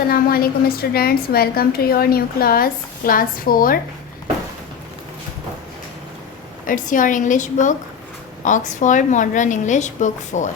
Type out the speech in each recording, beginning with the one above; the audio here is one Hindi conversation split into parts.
Assalamualaikum students, welcome to your new class 4. It's your English book, Oxford Modern English book 4.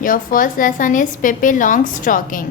Your first lesson is Pippi Longstocking.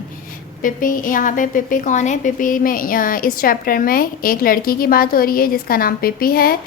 पिपी, यहाँ पे पिपी कौन है? पिपी में इस चैप्टर में एक लड़की की बात हो रही है जिसका नाम पिपी है।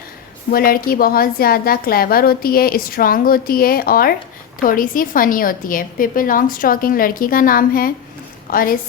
वो लड़की बहुत ज़्यादा क्लेवर होती है, स्ट्रॉन्ग होती है और थोड़ी सी फ़नी होती है। पिपी लॉन्गस्टॉकिंग लड़की का नाम है और इस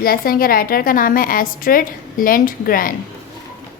लेसन के राइटर का नाम है एस्ट्रिड लिंडग्रेन।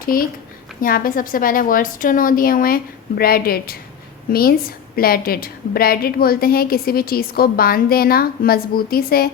ठीक, यहाँ पे सबसे पहले वर्ड्स टू नो दिए हुए हैं। ब्रेडिड मीन्स प्लेटेड। ब्रेडिड बोलते हैं किसी भी चीज़ को बांध देना मजबूती से।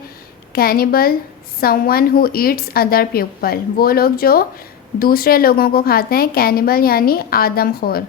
Cannibal someone who Yeats other people, वो लोग जो दूसरे लोगों को खाते हैं। कैनिबल यानी आदमखोर।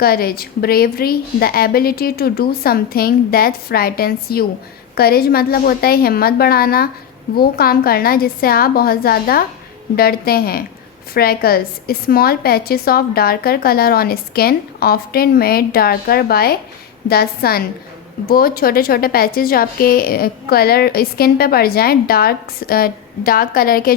Courage bravery, the ability to do something that frightens you. Courage मतलब होता है हिम्मत बढ़ाना, वो काम करना जिससे आप बहुत ज़्यादा डरते हैं। Freckles small patches of darker colour on skin often made darker by the sun. वो छोटे छोटे पैचेस जो आपके कलर स्किन पे पड़ जाएं, डार्क कलर के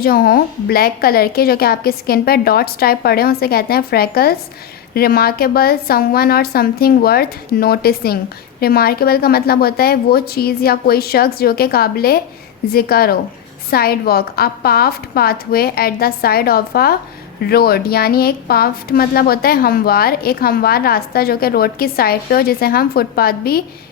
जो हों, ब्लैक कलर के जो कि आपके स्किन पे डॉट्स टाइप पड़े हों, उसे कहते हैं फ्रैकल्स। रिमार्केबल समवन और समथिंग वर्थ नोटिसिंग। रिमार्केबल का मतलब होता है वो चीज़ या कोई शख्स जो कि काबिले ज़िक्र हो। Sidewalk a paved pathway at the side of a road, यानी एक पाव्ड मतलब होता है हमवार, एक हमवार रास्ता जो कि रोड की साइड पे हो, जिसे हम फुटपाथ भी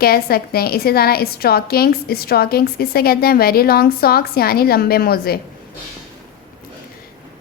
कह सकते हैं। इसी तरह स्टॉकिंग्स, स्टॉकिंग्स किससे कहते हैं? वेरी लॉन्ग सॉक्स यानी लंबे मोज़े।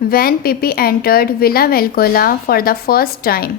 When Pippi entered Villa Velcola for the first time,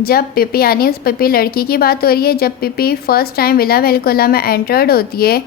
जब पिपी यानी उस पिपी लड़की की बात हो रही है, जब पिपी फर्स्ट टाइम विला वेलकोला में एंटर्ड होती है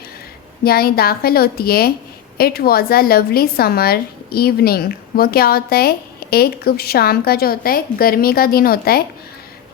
यानी दाखिल होती है, it was a lovely summer evening. वो क्या होता है? एक शाम का जो होता है, गर्मी का दिन होता है,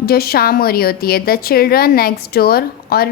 जो शाम हो रही होती है। द चिल्ड्रन नेक्स्ट डोर, और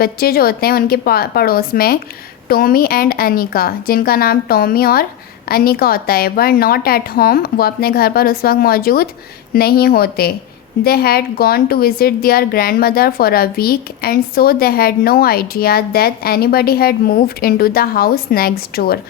बच्चे जो होते हैं उनके पड़ोस में, टॉमी एंड अनिका, जिनका नाम टॉमी और अनिका होता है, वर नॉट एट होम, वो अपने घर पर उस वक्त मौजूद नहीं होते। They had gone to visit their grandmother for a week and so they had no idea that anybody had moved into the house next door.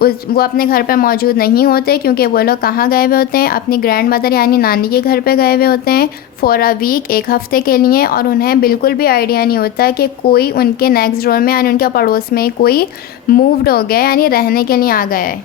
वो अपने घर पर मौजूद नहीं होते क्योंकि वो लोग कहाँ गए हुए होते हैं? अपनी ग्रैंड मदर यानी नानी के घर पे गए हुए होते हैं फॉर अ वीक, एक हफ़्ते के लिए, और उन्हें बिल्कुल भी आइडिया नहीं होता कि कोई उनके नेक्स्ट डोर में यानी उनके पड़ोस में कोई मूव्ड हो गया यानी रहने के लिए आ गया है।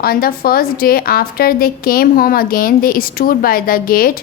On the first day after they came home again they stood by the gate.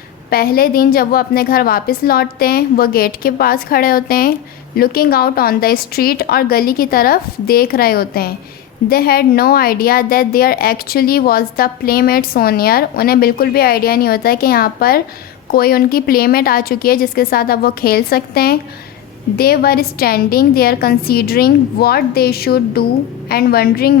पहले दिन जब वो अपने घर वापस लौटते हैं, वो गेट के पास खड़े होते हैं। Looking out on the street, और गली की तरफ देख रहे होते हैं। They had no idea that there actually was the playmate so near. उन्हें बिल्कुल भी आइडिया नहीं होता कि यहाँ पर कोई उनकी प्लेमेट आ चुकी है जिसके साथ अब वो खेल सकते हैं। They were standing there considering what they should do and wondering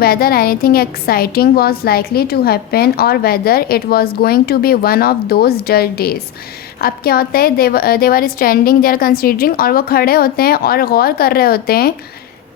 whether anything exciting was likely to happen और whether it was going to be one of those dull days. अब क्या होता है? They were standing there considering, और वो खड़े होते हैं और गौर कर रहे होते हैं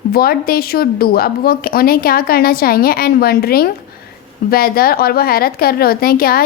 वॉट दे शुड डू, अब वो उन्हें क्या करना चाहिए। एंड वंडरिंग वेदर, और वो हैरत कर रहे होते हैं क्या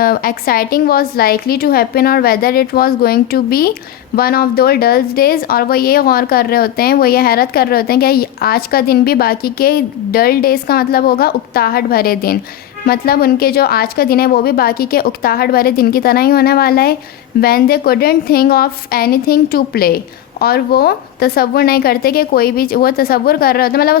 exciting was likely to happen और whether it was going to be one of those dulls days. और वो ये गौर कर रहे होते हैं, वो ये हैरत कर रहे होते हैं क्या आज का दिन भी बाकी के डल डेज़ का मतलब होगा उकताहट भरे दिन, मतलब उनके जो आज का दिन है वो भी बाकी के उकताहट भरे दिन की तरह ही होने वाला है। When they couldn't think of anything to play, और वो तसव्वुर नहीं करते कि कोई भी, वो तसव्वुर कर रहे होते हैं मतलब वो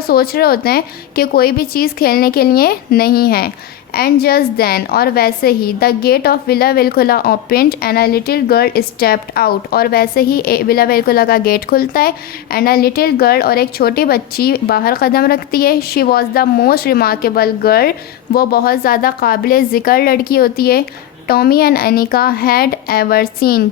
सोच रहे होते हैं कि कोई भी चीज़ खेलने के लिए नहीं है। एंड जस्ट देन, और वैसे ही, the gate of villa Villekulla opened and a little girl stepped out, और वैसे ही विला वेलकोला का गेट खुलता है एंड अ लिटिल गर्ल, और एक छोटी बच्ची बाहर कदम रखती है। She was the most remarkable girl, वो बहुत ज़्यादा काबिल ज़िक्र लड़की होती है। Tommy and Annika had ever seen,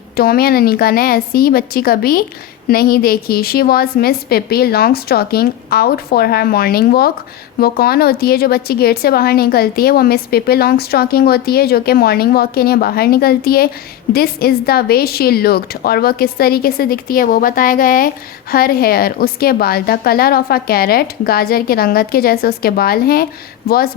Tommy and Annika ने ऐसी बच्ची कभी नहीं देखी। She was Miss Pippi Longstocking out for her morning walk, वो कौन होती है जो बच्ची गेट से बाहर निकलती है? वो मिस पिपी लॉन्गस्टॉकिंग होती है जो कि मॉर्निंग वॉक के लिए बाहर निकलती है। This is the way she looked, और वह किस तरीके से दिखती है वो बताया गया है। हर हेयर, उसके बाल, the colour of a carrot, गाजर के रंगत के जैसे उसके बाल हैं। Was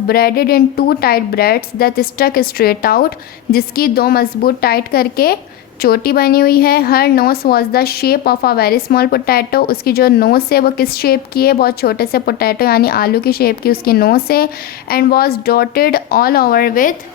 braided in two tight braids that stuck straight out, जिसकी दो मजबूत टाइट करके चोटी बनी हुई है। Her nose was the shape of a very small potato, उसकी जो नोज़ है वो किस शेप की है, बहुत छोटे से पोटैटो यानी आलू की शेप की उसकी नोज़ है। And was dotted all over with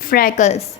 freckles,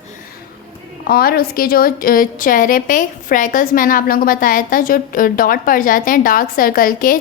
और उसके जो चेहरे पे फ्रैकल्स मैंने आप लोगों को बताया था, जो डॉट पड़ जाते हैं डार्क सर्कल के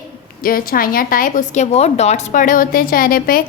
छाइयाँ टाइप, उसके वो डॉट्स पड़े होते हैं चेहरे पे।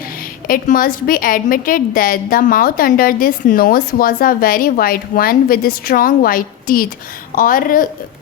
It must be admitted that the mouth under this knows was a very wide one with strong white teeth, और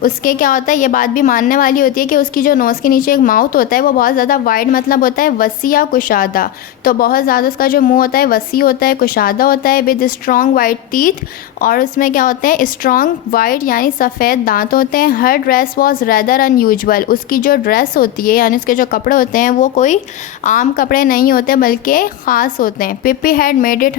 उसके क्या होता है, ये बात भी मानने वाली होती है कि उसकी जो नोज़ के नीचे एक माउथ होता है वो बहुत ज़्यादा वाइड, मतलब होता है वसी या कुशादा, तो बहुत ज़्यादा उसका जो मुंह होता है वसी होता है, कुशादा होता है, विद स्ट्रॉन्ग वाइट टीथ, और उसमें क्या होते हैं स्ट्रॉन्ग वाइट यानी सफ़ेद दांत होते हैं। हर ड्रेस वॉज रेदर अनयूजुअल, उसकी जो ड्रेस होती है यानी उसके जो कपड़े होते हैं वो कोई आम कपड़े नहीं होते बल्कि ख़ास होते हैं। Pippi had made it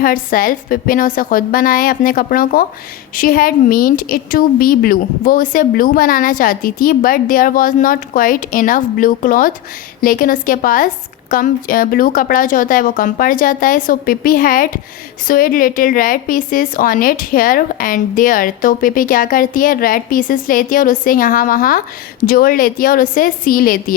herself, Pippi ने उसे खुद बनाया अपने कपड़ों को। She had meant it to be blue, वो उसे ब्लू बनाना चाहती थी, but there was not quite enough blue cloth, लेकिन उसके पास कम ब्लू कपड़ा जो होता है वो कम पड़ जाता है। So Pippi had sewed little red pieces on it here and there, तो पिप्पी क्या करती है, रेड पीसेस लेती है और उससे यहाँ वहाँ जोड़ लेती है और उसे सी लेती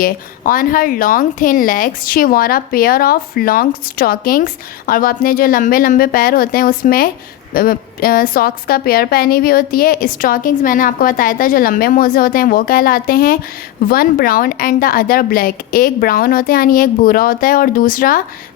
है। On her long thin legs she war a pair of long stockings, और वो अपने जो लंबे लंबे पैर होते हैं उसमें सॉक्स का पेयर पहनी हुई होती है। स्टॉकिंग्स मैंने आपको बताया था जो लंबे मोजे होते हैं वो कहलाते हैं। One brown and the other black, एक ब्राउन होता है यानी एक भूरा होता है और दूसरा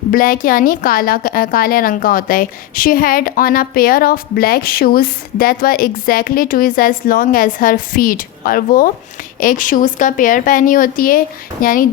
ब्लैक यानी काले रंग का होता है। She had on a pair of black shoes that were exactly twice as long as her feet, और वो एक शूज़ का पेयर पहनी होती है यानी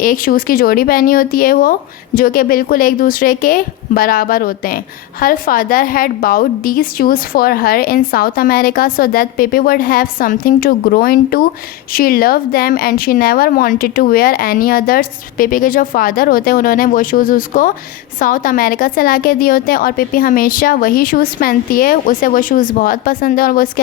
एक शूज़ की जोड़ी पहनी होती है वो, जो कि बिल्कुल एक दूसरे के बराबर होते हैं। Her father had bought these shoes for her in South America so that Pippi would have something to grow into, she love them and she never wanted to wear any others. Pippi के जो फादर होते हैं उन्होंने वो शूज़ उसको साउथ अमेरिका से ला के दिए होते हैं और पिप्पी हमेशा वही शूज़ पहनती है, उसे वो शूज़ बहुत पसंद है और वो इसके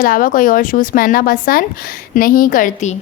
अलावा कोई और शूज़ पहनना पसंद नहीं करती।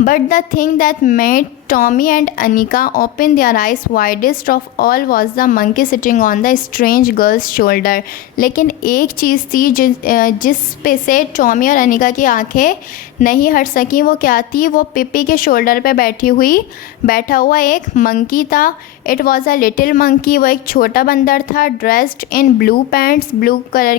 But the thing that made Tommy and Anika open their eyes widest of all was the monkey sitting on the strange girl's shoulder. लेकिन एक चीज़ थी जिस पे से टॉमी और अनिका की आंखें नहीं हट सकी, वो क्या थी, वो पिप्पी के शोल्डर पे बैठा हुआ एक मंकी था। It was a little monkey, वो एक छोटा बंदर था। Dressed in blue pants, blue colour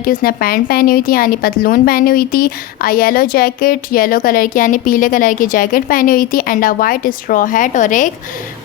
की उसने पैंट पहनी हुई थी यानी पतलून पहनी हुई थी। आ येलो जैकेट, येलो कलर की यानी पीले कलर की जैकेट पहनी हुई थी। And a white straw hat, और एक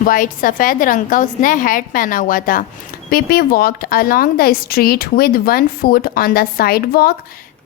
वाइट सफ़ेद रंग का उसने हैट पहना हुआ था। Pippi walked along the street with one foot on the sidewalk,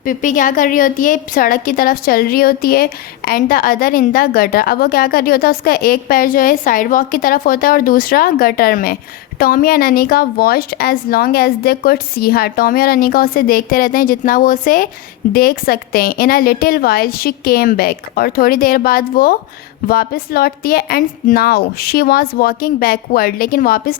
Pippi क्या कर रही होती है, सड़क की तरफ चल रही होती है। And the other in the gutter, अब वो क्या कर रही होता है, उसका एक पैर जो है साइड वॉक की तरफ होता है और दूसरा गटर में। Tommy and Annika watched as long as they could see her, Tommy और अनिका उसे देखते रहते हैं जितना वो उसे देख सकते हैं। In a little while she came back, और थोड़ी देर बाद वो वापस लौटती है। And now she was walking backward, लेकिन वापस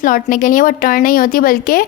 लौटने के लिए वो टर्न नहीं होती बल्कि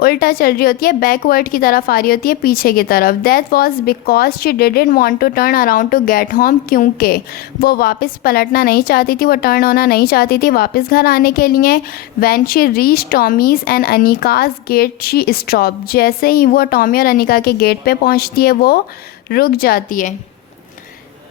उल्टा चल रही होती है, बैकवर्ड की तरफ आ रही होती है, पीछे की तरफ। That was because she didn't want to turn around to get home, क्योंकि वो वापस पलटना नहीं चाहती थी, वो टर्न होना नहीं चाहती थी वापस घर आने के लिए। When she reach Tommy's and Annika's gate she stop, जैसे ही वो टॉमी और अनिका के गेट पे पहुंचती है वो रुक जाती है।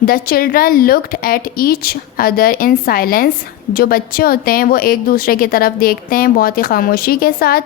The children looked at each other in silence, जो बच्चे होते हैं वो एक दूसरे की तरफ देखते हैं बहुत ही खामोशी के साथ।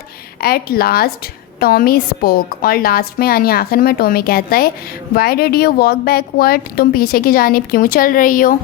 एट लास्ट टॉमी स्पोक, और लास्ट में यानी आखिर में टॉमी कहता है, why did you walk backward, तुम पीछे की जानिब क्यों चल रही हो।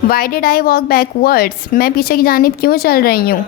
Why did I walk backwards, मैं पीछे की जानिब क्यों चल रही हूँ।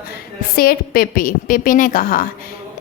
सेड पिप्पी, पिप्पी ने कहा,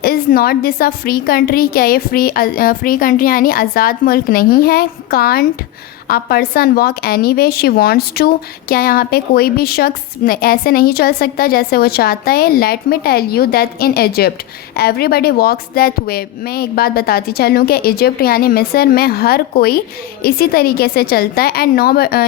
is not this a free country, क्या ये फ्री कंट्री यानी आज़ाद मुल्क नहीं है। Can't a person walk any way she wants to, क्या यहाँ पे कोई भी शख्स ऐसे नहीं चल सकता जैसे वो चाहता है। Let me tell you that in Egypt everybody walks that way, मैं एक बात बताती चलूँ कि इजिप्ट यानी मिस्र में हर कोई इसी तरीके से चलता है। And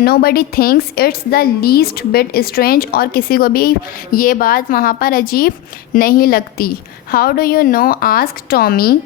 nobody thinks it's the least bit strange, और किसी को भी ये बात वहाँ पर अजीब नहीं लगती। How do you know, ask Tommy,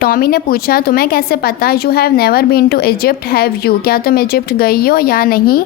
Tommy ने पूछा, तुम्हें कैसे पता। You have never been to Egypt have you, क्या तुम इजिप्ट गई हो या नहीं।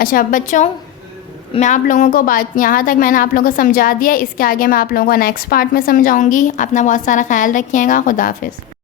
अच्छा बच्चों, मैं आप लोगों को बात यहाँ तक मैंने आप लोगों को समझा दिया, इसके आगे मैं आप लोगों को नेक्स्ट पार्ट में समझाऊंगी। अपना बहुत सारा ख्याल रखिएगा, खुदा हाफिज़।